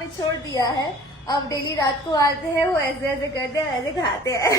पे छोड़ दिया है। अब डेली रात को आते हैं, वो ऐसे ऐसे करते हैं, ऐसे खाते हैं।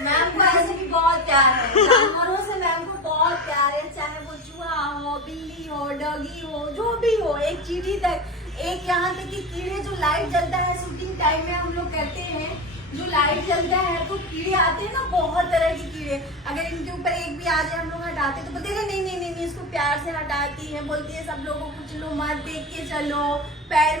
मैम को ऐसे भी बहुत प्यार है, जानवरों से मैम को बहुत प्यार है, चाहे वो चूहा हो, बिल्ली हो, डॉगी हो, जो भी हो, एक चींटी तक, एक यहाँ तक कि कीड़े जो लाइट जलता है शूटिंग टाइम में हम लोग करते हैं, जो लाइट जलता है तो कीड़े आते हैं ना, बहुत तरह के कीड़े, अगर इनके ऊपर एक भी आ जाए हम लोग हटाते तो बोलते हैं नहीं नहीं नहीं नहीं, इसको प्यार से हटाती है, बोलती है सब लोगों को चलो मत देख के चलो, पैर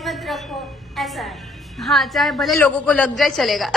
मत रखो, ऐसा है। हाँ, चाहे भले लोगों को लग जाए चलेगा।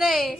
नहीं,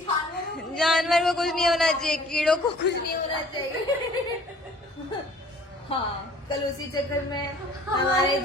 जानवर को कुछ नहीं होना चाहिए, कीड़ों को कुछ नहीं होना चाहिए। हाँ, कल उसी चक्कर में हमारे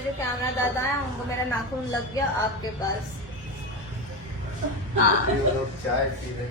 जो कैमरा दादा है, उनको मेरा नाखून लग गया आपके पास। चाय पी रहे।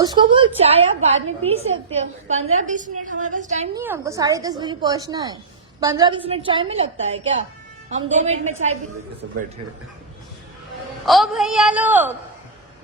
उसको बोल चाय आप बाद में पी सकते हो। 15-20 मिनट हमारे पास टाइम नहीं है, हमको 10:30 बजे पहुंचना है। 15-20 मिनट चाय में लगता है क्या? हम 2 मिनट में चाय पी। सब बैठे। ओ भैया लोग,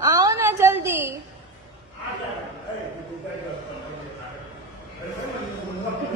आओ ना जल्दी।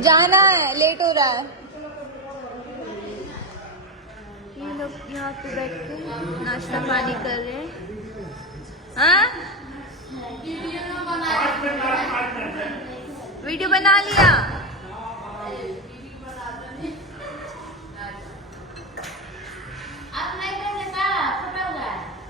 जाना है, लेट हो रहा है। ये लोग यहाँ पे बैठ के नाश्ता पानी कर रहे हैं। हाँ, वीडियो बना लिया।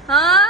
हाँ,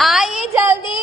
आइए जल्दी।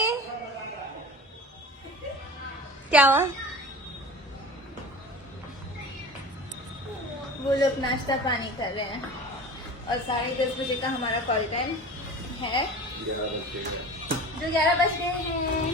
क्या हुआ? वो लोग नाश्ता पानी कर रहे हैं और 10:30 बजे का हमारा कॉल टाइम है, जो 11 बज गए हैं।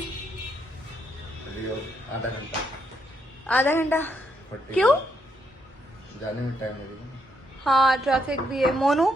आधा घंटा। आधा घंटा क्यों? जाने में टाइम लगेगा। हाँ, ट्रैफिक भी है। मोनू,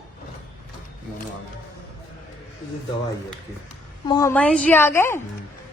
ये दवा आई है आपकी। महेश जी आ गए,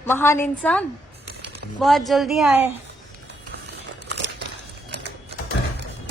महान इंसान, बहुत जल्दी आए।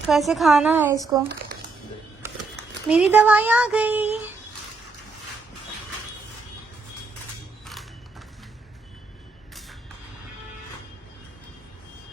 कैसे खाना है इसको? मेरी दवाई आ गई।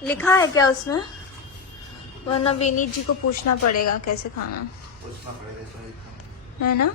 लिखा है क्या उसमें? वरना विनीत जी को पूछना पड़ेगा कैसे खाना पूछना पड़ेगा है ना।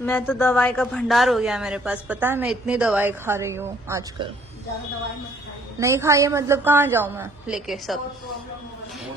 मैं तो दवाई का भंडार हो गया मेरे पास, पता है मैं इतनी दवाई खा रही हूँ आजकल। ज्यादा दवाई मत खाइए। नहीं खाइए मतलब कहाँ जाऊँ मैं लेके सब।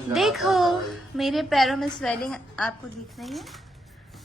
देखो मेरे पैरों में स्वेलिंग आपको दिख रही है,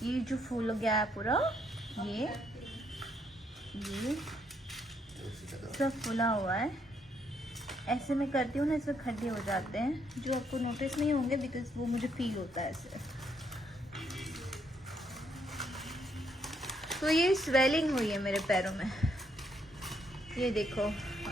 ये जो फूल गया है पूरा, ये सब फूला हुआ है। ऐसे मैं करती हूँ ना, इसमें खड्डे हो जाते हैं जो आपको नोटिस नहीं होंगे, बिकॉज वो मुझे फील होता है ऐसे। तो ये स्वेलिंग हुई है मेरे पैरों में, ये देखो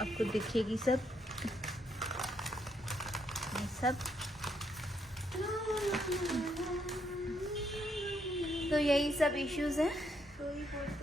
आपको दिखेगी सब, ये सब। तो यही सब इश्यूज हैं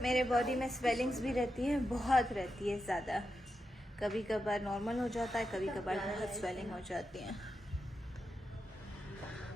मेरे बॉडी में। स्वेलिंग्स भी रहती है, बहुत रहती है ज़्यादा। कभी कभार नॉर्मल हो जाता है, कभी कभार बहुत स्वेलिंग हो जाती है।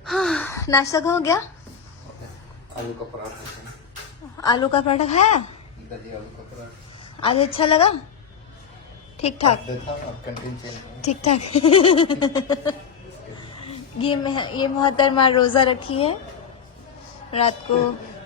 हाँ, नाश्ता हो गया? आलू का पराठा। आलू का पराठा है? दही आलू का पराठा। आज अच्छा लगा? ठीक ठाक? ठीक ठाक। ये मोहतरमा रोजा रखी है रात को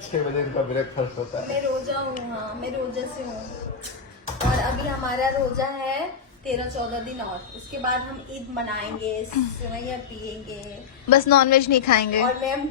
6 बजे इनका ब्रेकफास्ट होता है। मैं रोजा हूँ, हाँ मैं रोजा से हूँ। और अभी हमारा रोजा है 13-14 दिन, और उसके बाद हम ईद मनाएंगे, सेवइयां पियेंगे। बस नॉनवेज नहीं खाएंगे। और मैम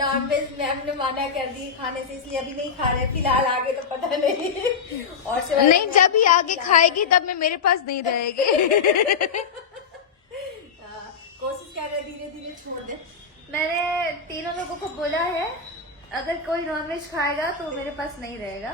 नॉनवेज मैम ने मना कर दी खाने से, इसलिए अभी नहीं खा रहे फिलहाल, आगे तो पता नहीं। और नहीं, जब भी आगे खाएगी तब मैं मेरे पास नहीं रहेगी। कोशिश कर रहे धीरे धीरे छोड़ दे। मैंने तीनों लोगों को बोला है अगर कोई नॉनवेज खाएगा तो मेरे पास नहीं रहेगा,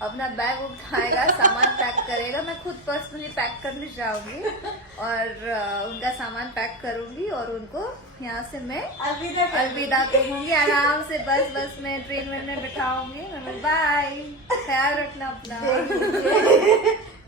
अपना बैग उठाएगा, सामान पैक करेगा। मैं खुद पर्सनली पैक करने जाऊंगी और उनका सामान पैक करूंगी और उनको यहाँ से मैं अलविदा कहूंगी आराम से। बस में ट्रेन में बिठाऊंगी। मैं बाय, ख्याल रखना अपना।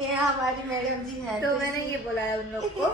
ये हमारी मैडम जी हैं। तो मैंने ये बोला है उन लोग को।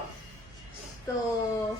तो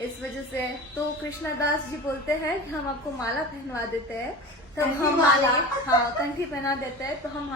इस वजह से तो कृष्णा दास जी बोलते हैं कि हम आपको माला पहनवा देते हैं, तब हम माला। हाँ कंठी पहना देते हैं, तो हम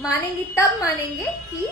मानेंगे, तब मानेंगे कि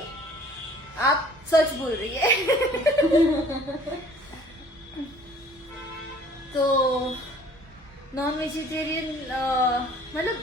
आप सच बोल रही है। तो नॉन वेजिटेरियन मतलब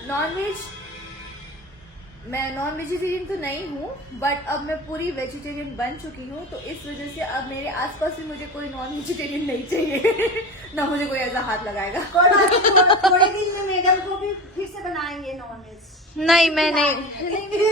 मैं नॉन वेजिटेरियन तो नहीं हूँ, बट अब मैं पूरी वेजिटेरियन बन चुकी हूँ। तो इस वजह से अब मेरे आसपास में मुझे कोई नॉन वेजिटेरियन नहीं चाहिए। ना मुझे कोई ऐसा हाथ लगाएगा। थोड़े दिन में मैडम को भी फिर से बनाएंगे नॉन वेज। नहीं मैं नहीं,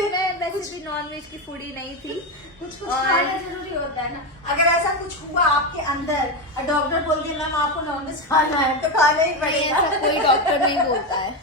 मैं वैसे भी नॉन वेज की फूडी नहीं थी। कुछ खाना जरूरी होता है ना। अगर ऐसा कुछ हुआ आपके अंदर और डॉक्टर बोल दिया मैम आपको नॉनवेज खाना है तो खाना ही पड़ेगा। ऐसा कोई डॉक्टर नहीं बोलता है,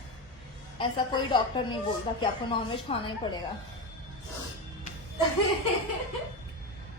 ऐसा कोई डॉक्टर नहीं बोलता कि आपको नॉनवेज खाना ही पड़ेगा।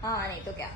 हाँ नहीं तो क्या।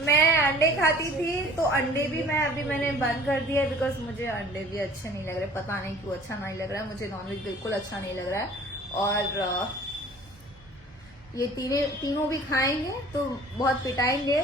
मैं अंडे खाती थी, तो अंडे भी मैंने बंद कर दिया है, बिकॉज मुझे अंडे भी अच्छे नहीं लग रहे। पता नहीं क्यों अच्छा नहीं लग रहा है मुझे। नॉनवेज बिल्कुल अच्छा नहीं लग रहा है। और ये तीनों भी खाएंगे तो बहुत पिटाएंगे।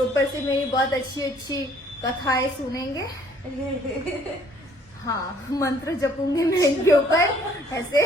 ऊपर से मेरी बहुत अच्छी कथाएं सुनेंगे। हाँ, मंत्र जपूंगी मैं इनके ऊपर ऐसे।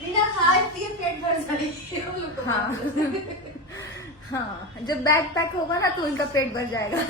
बिना खाए पिए पेट भर जाएगी। हाँ, जब बैग पैक होगा ना तो इनका पेट भर जाएगा।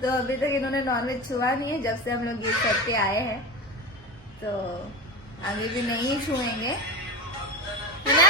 तो अभी तक इन्होंने नॉनवेज छुआ नहीं है जब से हम लोग ये सेट पे आए हैं। तो आगे भी नहीं छुएंगे, है ना?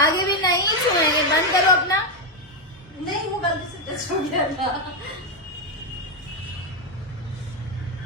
आगे भी नहीं छुएंगे। बंद करो अपना। नहीं वो गलती से टच हो गया था।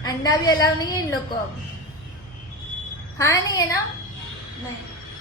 अंडा भी अलाउ नहीं है इन लोग को। खाया नहीं है ना? नहीं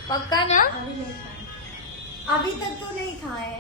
पक्का ना? अभी नहीं खाए। अभी तक तो नहीं खाए,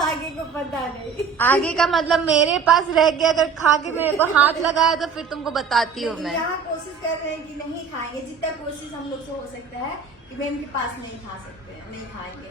आगे को पता नहीं। आगे का मतलब मेरे पास रह गया, अगर खा के मेरे को हाथ लगाया तो फिर तुमको बताती हूँ मैं। यहाँ कोशिश कर रहे हैं कि नहीं खाएंगे। जितना कोशिश हम लोग से हो सकता है कि मैम के पास नहीं खा सकते हैं, नहीं खाएंगे।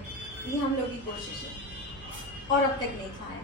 ये हम लोग की कोशिश है और अब तक नहीं खाए।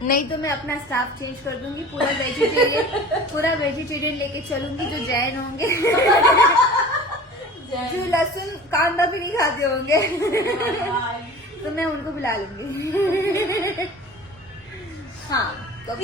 नहीं तो मैं अपना स्टाफ चेंज कर दूंगी, पूरा वेजिटेरियन लेके चलूंगी जो जैन होंगे। जो लहसुन कांदा भी नहीं खाते होंगे। तो मैं उनको बुला लूंगी। हाँ, तब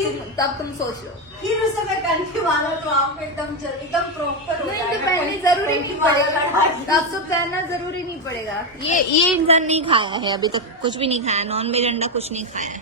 तुम सोच लो। फिर उस समय कंठी वाला तो आपको एकदम प्रॉपर हो नहीं तो जाएगा। पहले जरूरी नहीं पड़ेगा, तब तो पहनना जरूरी नहीं पड़ेगा। ये इंसान नहीं खाया है अभी तक, कुछ भी नहीं खाया। नॉन वेज अंडा कुछ नहीं खाया है।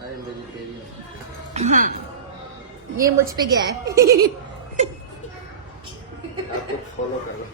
I am vegetarian. हाँ, ये मुझ पे गया है। आपको फॉलो करो।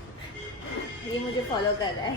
ये मुझे फॉलो कर रहा है।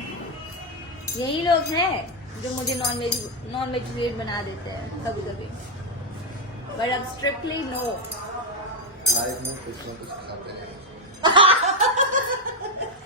यही लोग हैं जो मुझे नॉन वेजिटेरियन बना देते हैं कभी कभी, बट अब स्ट्रिक्टली नो। लाइफ में कुछ ना कुछ खाते हैं।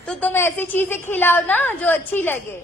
तो तुम ऐसी चीजें खिलाओ ना जो अच्छी लगे।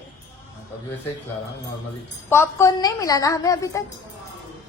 तभी वैसे ही खिला रहा हूँ नॉर्मली। पॉपकॉर्न नहीं मिला ना हमें अभी तक।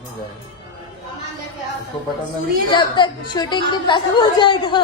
नहीं जाएगा उसको बटन में जब तक शूटिंग भी खत्म हो जाएगा।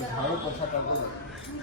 झाड़ू पोछा कर दो।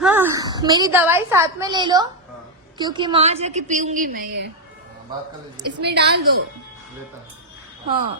हाँ, मेरी दवाई साथ में ले लो, हाँ, क्योंकि वहां जाके पीऊंगी मैं। ये बात कर लीजिए। इसमें डाल दो। लेता हाँ,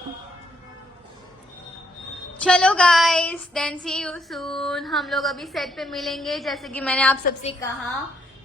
चलो guys, then see you soon. हम लोग अभी सेट पे मिलेंगे। जैसे कि मैंने आप सबसे कहा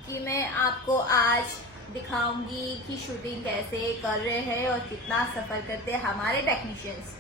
कि मैं आपको आज दिखाऊंगी कि शूटिंग कैसे कर रहे हैं और कितना सफर करते हैं हमारे टेक्नीशियंस।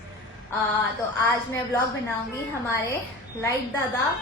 तो आज मैं ब्लॉग बनाऊंगी हमारे लाइट दादा,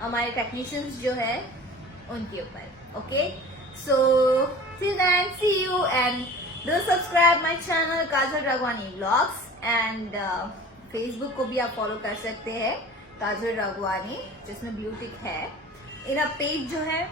हमारे टेक्नीशियंस जो है उनके ऊपर। Okay, so till then see you and do subscribe my channel Kajal Raghwani vlogs. And Facebook को भी आप फॉलो कर सकते हैं, काजल राघवानी, जिसमें ब्लूटिक है। इनका पेज जो है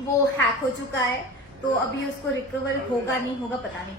वो हैक हो चुका है, तो अभी उसको रिकवर होगा नहीं होगा पता नहीं।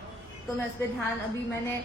तो मैं उस पर ध्यान अभी मैंने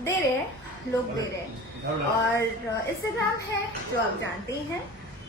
दे रहे हैं, लोग दे रहे हैं। और इंस्टाग्राम है जो आप जानते ही हैं,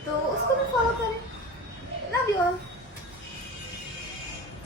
तो उसको भी फॉलो करें। Love you all.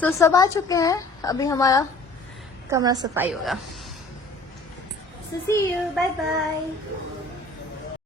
तो सब आ चुके हैं, अभी हमारा कमरा सफाई होगा। So see you. Bye bye.